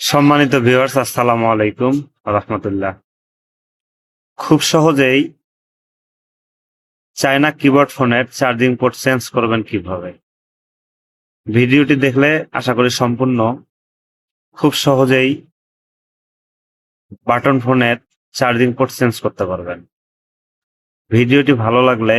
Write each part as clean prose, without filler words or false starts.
সম্মানিত ভিউয়ার্স, আসসালামু আলাইকুম রাহমাতুল্লাহ। খুব সহজেই চায়না কিবোর্ড ফোনের চার্জিং পোর্ট চেঞ্জ করবেন কিভাবে, ভিডিওটি দেখলে আশা করি সম্পূর্ণ খুব সহজেই বাটন ফোনের চার্জিং পোর্ট চেঞ্জ করতে পারবেন। ভিডিওটি ভালো লাগলে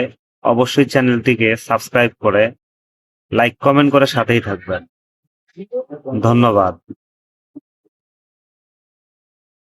অবশ্যই চ্যানেলটিকে সাবস্ক্রাইব করে লাইক কমেন্ট করে সাথেই থাকবেন। ধন্যবাদ।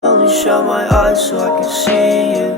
Only shut my eyes so I can see you.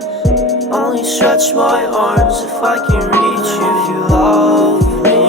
Only stretch my arms if I can reach you. If you love me,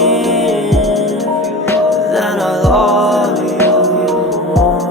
then I love you more.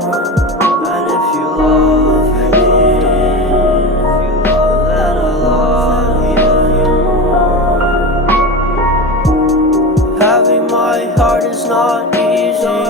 And if you love me, then I love you more. Having my heart is not easy.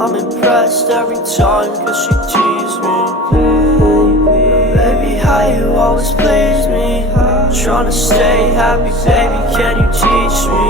I'm impressed every time cause she teases me. Baby, how you always please me. Trying to stay happy, baby, can you teach me?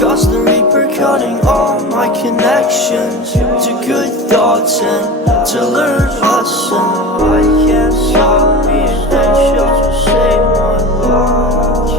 Cause the Reaper cutting all my connections to good thoughts and to learn lessons. I can't stop being anxious to save my love.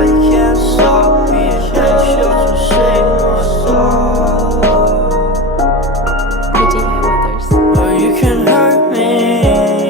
I can't stop being anxious to save my love. Or you can hurt me,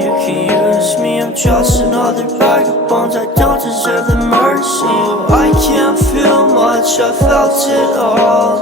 you can use me. I'm just another bag of bones, I don't deserve the mercy. I can't feel much, I felt it all.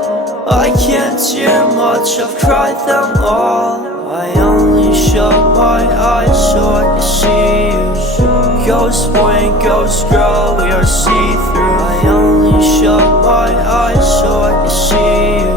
I can't hear much, I've cried them all. I only shut my eyes so I can see you. Ghost boy and ghost girl, we are see-through. I only shut my eyes so I can see you.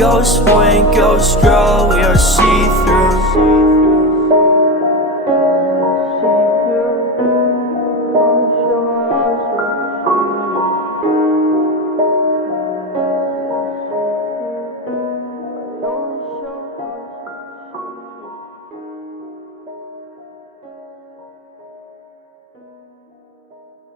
Ghost boy and ghost girl, we are see-through.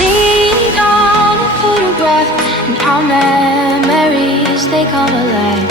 Leaning on a photograph, and our memories, they come alive.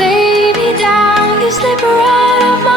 Lay me down, you slip right out of my